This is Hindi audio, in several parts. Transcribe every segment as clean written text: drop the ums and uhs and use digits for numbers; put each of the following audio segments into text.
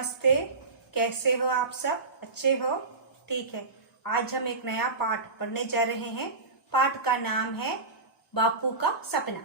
नमस्ते। कैसे हो आप सब? अच्छे हो? ठीक है। आज हम एक नया पाठ पढ़ने जा रहे हैं। पाठ का नाम है बापू का सपना।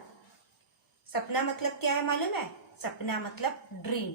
सपना मतलब क्या है मालूम है? सपना मतलब dream.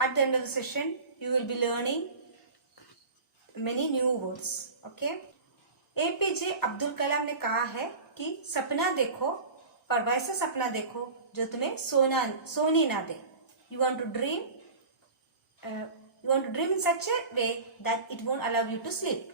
At the end of the session you will be learning many new words. Okay. APJ Abdul Kalam ने कहा है कि सपना देखो, पर वैसा सपना देखो जो तुम्हें सोने ना दे। You want to dream you want to dream in such a way that it won't allow you to sleep.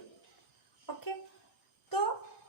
Okay? तो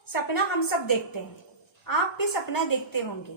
सपना हम सब देखते हैं। आप भी सपना देखते होंगे।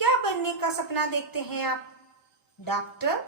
क्या बनने का सपना देखते हैं आप? डॉक्टर,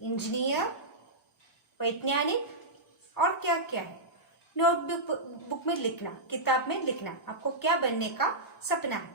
इंजीनियर, वैज्ञानिक और क्या क्या है? नोटबुक में लिखना, किताब में लिखना, आपको क्या बनने का सपना है।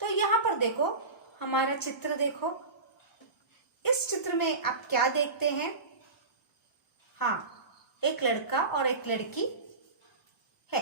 तो यहाँ पर देखो, हमारा चित्र देखो। इस चित्र में आप क्या देखते हैं? हाँ, एक लड़का और एक लड़की है।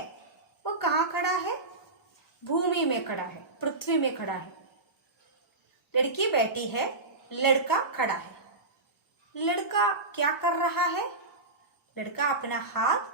वो कहाँ खड़ा है? भूमि में खड़ा है, पृथ्वी में खड़ा है। लड़की बैठी है, लड़का खड़ा है। लड़का क्या कर रहा है? लड़का अपना हाथ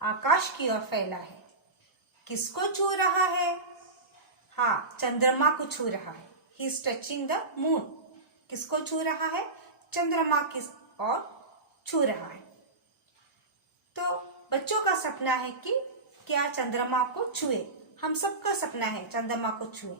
आकाश की ओर फैला है। किसको छू रहा है? हाँ, चंद्रमा को छू रहा है। He is touching the moon. किसको छू रहा है? चंद्रमा की ओर छू रहा है। तो बच्चों का सपना है कि क्या चंद्रमा को छुए। हम सबका सपना है चंद्रमा को छुए,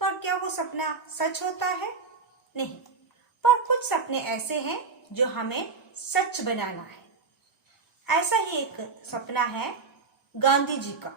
पर क्या वो सपना सच होता है? नहीं। पर कुछ सपने ऐसे हैं जो हमें सच बनाना है। ऐसा ही एक सपना है गांधी जी का।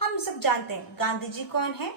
हम सब जानते हैं गांधी जी कौन है?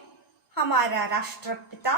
हमारा राष्ट्रपिता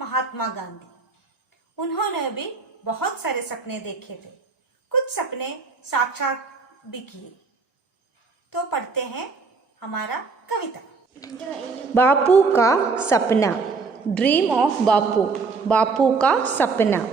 महात्मा गांधी। उन्होंने भी बहुत सारे सपने देखे थे, कुछ सपने साक्षात भी किए। तो पढ़ते हैं हमारा कविता। बापू का सपना। ड्रीम ऑफ बापू। बापू का सपना।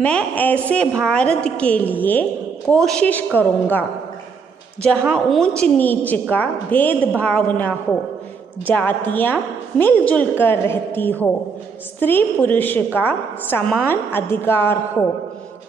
मैं ऐसे भारत के लिए कोशिश करूँगा जहाँ ऊंच नीच का भेदभाव ना हो, जातियाँ मिलजुल कर रहती हो, स्त्री पुरुष का समान अधिकार हो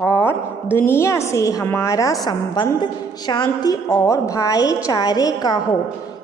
और दुनिया से हमारा संबंध शांति और भाईचारे का हो।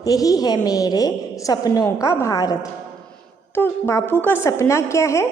यही है मेरे सपनों का भारत। तो बापू का सपना क्या है?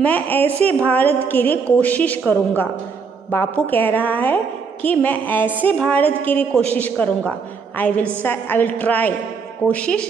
मैं ऐसे भारत के लिए कोशिश करूँगा। बापू कह रहा है कि मैं ऐसे भारत के लिए कोशिश करूँगा। I will try. कोशिश,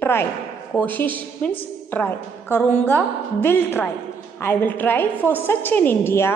ट्राई। कोशिश मीन्स ट्राई। करूँगा, will try. I will try for such an India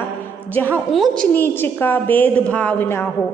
जहाँ ऊंच नीच का भेदभाव ना हो,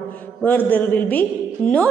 where there will be no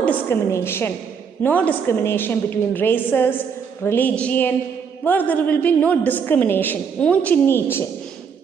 discrimination between races, religion, where there will be no discrimination. ऊंच नीच.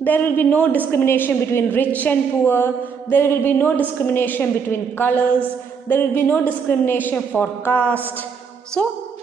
There will be no discrimination between rich and poor. There will be no discrimination between colors. There will be no discrimination for caste. So,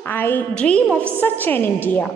I dream of such an India.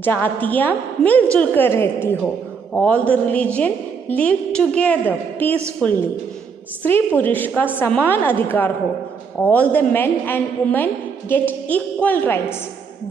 जातियाँ मिलजुल कर रहती हो. All the religion live together peacefully. स्त्री पुरुष का समान अधिकार हो. All the men and women get equal rights.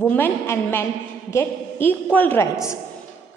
Women and men get equal rights.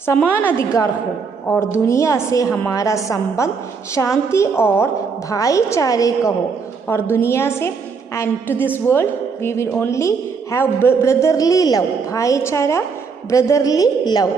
समान अधिकार हो और दुनिया से हमारा संबंध शांति और भाईचारे का हो। और दुनिया से, and to this world we will only have brotherly love. भाईचारा, ब्रदरली लव।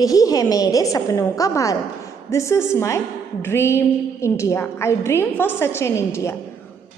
यही है मेरे सपनों का Bharat. This is my dream India. I dream for such an India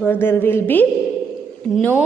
where there will be no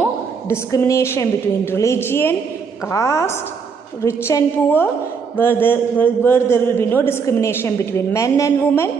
discrimination between religion, caste, rich and poor, where there will be no discrimination between men and women,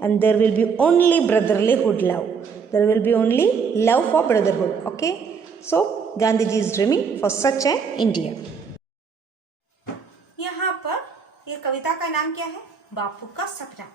and there will be only brotherlyhood love. There will be only love for brotherhood. Okay? So, Gandhiji is dreaming for such an India. यहाँ पर ये कविता का नाम क्या है? बापू का सपना।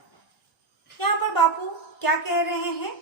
यहाँ पर बापू क्या कह रहे हैं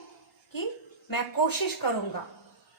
कि मैं कोशिश करूँगा।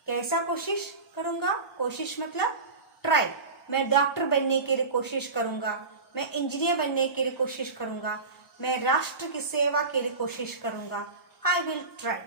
कैसा कोशिश करूँगा? कोशिश मतलब ट्राई। मैं डॉक्टर बनने के लिए कोशिश करूँगा, मैं इंजीनियर बनने के लिए कोशिश करूँगा, मैं राष्ट्र की सेवा के लिए कोशिश करूँगा। I will try.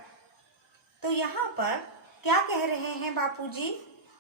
तो यहाँ पर क्या कह रहे हैं बापूजी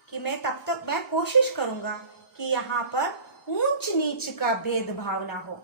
कि मैं तब तक मैं कोशिश करूँगा कि यहाँ पर ऊंच नीच का भेदभाव ना हो।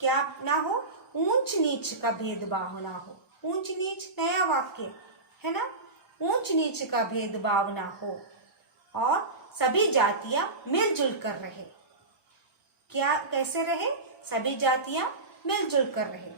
क्या ना हो, ऊंच नीच का भेदभाव ना हो। ऊंच नीच नया वाक्य है ना, ऊंच नीच का भेदभाव ना हो और सभी जातियां मिलजुल कर रहे। क्या कैसे रहे? सभी जातियां मिलजुल कर रहे।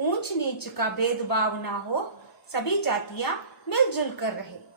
ऊंच नीच का भेदभाव ना हो, सभी जातियां मिलजुल कर रहे।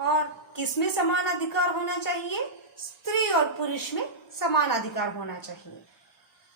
और किसमें समान अधिकार होना चाहिए? स्त्री और पुरुष में समान अधिकार होना चाहिए।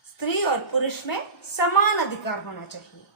स्त्री और पुरुष में समान अधिकार होना चाहिए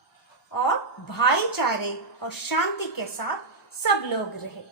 और भाईचारे और शांति के साथ सब लोग रहे।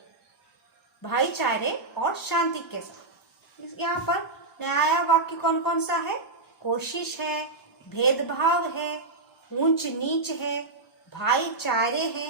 भाईचारे और शांति के साथ। यहाँ पर नया वाक्य कौन कौन सा है? कोशिश है, भेदभाव है, ऊंच नीच है, भाईचारे है,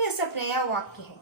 ये सब नया वाक्य है।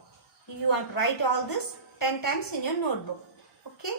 You want to write all this 10 times in your notebook. Okay?